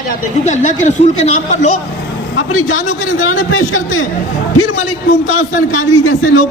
آ جاتے ہیں، کیونکہ اللہ کے رسول کے نام پر لوگ اپنی جانوں کے نذرانے پیش کرتے ہیں. پھر ملک ممتاز حسین قادری جیسے لوگ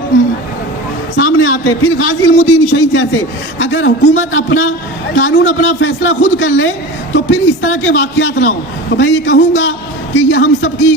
سامنے آتے ہیں، پھر غازی المدین شہید جیسے. اگر حکومت اپنا قانون اپنا فیصلہ خود کر لے تو پھر اس طرح کے واقعات نہ ہوں. تو میں یہ کہوں گا کہ یہ ہم سب کی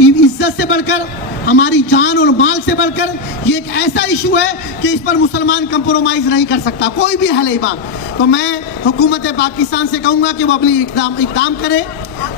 عزت سے بڑھ کر، ہماری جان اور مال سے بڑھ کر یہ ایک ایسا ایشو ہے کہ اس پر مسلمان کمپرومائز نہیں کر سکتا، کوئی بھی حل بات. تو میں حکومت پاکستان سے کہوں گا کہ وہ اپنی اقدام کرے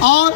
اور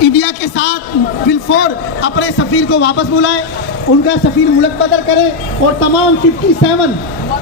انڈیا کے ساتھ بالفور اپنے سفیر کو واپس بلائے، ان کا سفیر ملک بدر کرے اور تمام 57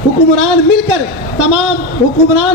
حکمران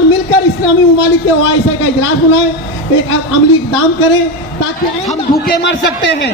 مل کر اسلامی ممالک کے OIC کا اجلاس بلائیں، ایک عملی اقدام کریں تاکہ ہم بھوکے مر سکتے ہیں،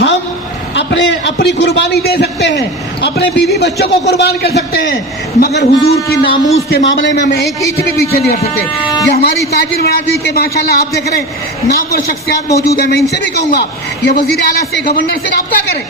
ہم اپنی قربانی دے سکتے ہیں، اپنے بیوی بچوں کو قربان کر سکتے ہیں، مگر حضور کی ناموس کے معاملے میں ہم ایک انچ بھی پیچھے نہیں رکھ سکتے. یہ ہماری تاجر برادری کے ماشاءاللہ آپ دیکھ رہے ہیں نامور شخصیات موجود ہیں. میں ان سے بھی کہوں گا یہ وزیر اعلیٰ سے گورنر سے رابطہ کریں.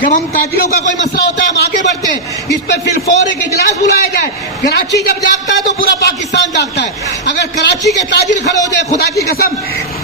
جب ہم تاجروں کا کوئی مسئلہ ہوتا ہے ہم آگے بڑھتے ہیں، اس پہ پھر فور ایک اجلاس بلایا جائے. کراچی جب جاگتا ہے تو پورا پاکستان جاگتا ہے. اگر کراچی کے تاجر کھڑے ہو جائے خدا کی قسم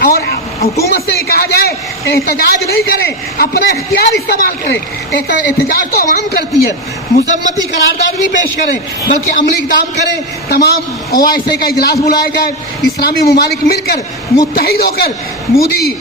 اور حکومت سے یہ کہا جائے احتجاج نہیں کرے، اپنا اختیار استعمال کرے. احتجاج تو عوام کرتی ہے، مذمتی قرارداد بھی پیش کریں بلکہ عملی اقدام کریں. تمام OIC کا اجلاس بلایا جائے، اسلامی ممالک مل کر متحد ہو کر مودی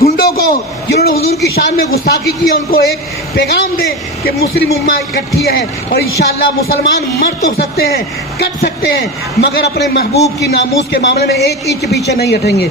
گنڈوں کو جنہوں نے حضور کی شان میں گستاخی کی ہے ان کو ایک پیغام دے کہ مسلم امہ اکٹھی ہے اور انشاءاللہ مسلمان مر تو سکتے ہیں، کٹ سکتے ہیں، مگر اپنے محبوب کی ناموس کے معاملے میں ایک انچ پیچھے نہیں ہٹیں گے.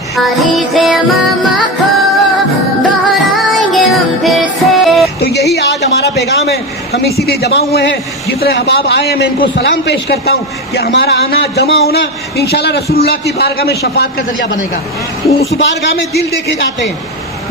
تو یہی آج ہمارا پیغام ہے. ہم اسی لیے جمع ہوئے ہیں. جتنے احباب آئے ہیں میں ان کو سلام پیش کرتا ہوں کہ ہمارا آنا جمع ہونا انشاءاللہ رسول اللہ کی بارگاہ میں شفاعت کا ذریعہ بنے گا. اس بارگاہ میں دل دیکھے جاتے ہیں،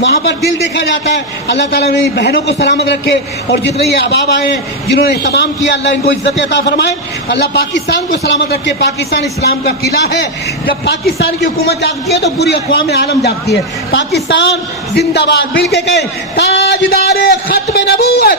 وہاں پر دل دیکھا جاتا ہے. اللہ تعالیٰ میری بہنوں کو سلامت رکھے اور جتنے یہ احباب آئے ہیں جنہوں نے اہتمام کیا اللہ ان کو عزت عطا فرمائے. اللہ پاکستان کو سلامت رکھے. پاکستان اسلام کا قلعہ ہے. جب پاکستان کی حکومت جاگتی ہے تو پوری اقوام عالم جاگتی ہے. پاکستان زندہ باد. مل کے کہیں تاجدار ختم نبوت.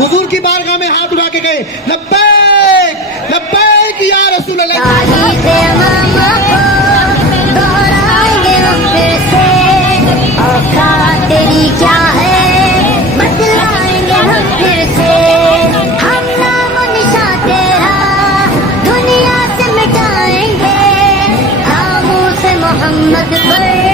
حضور کی بارگاہ میں ہاتھ اٹھا کے کہیں لبیک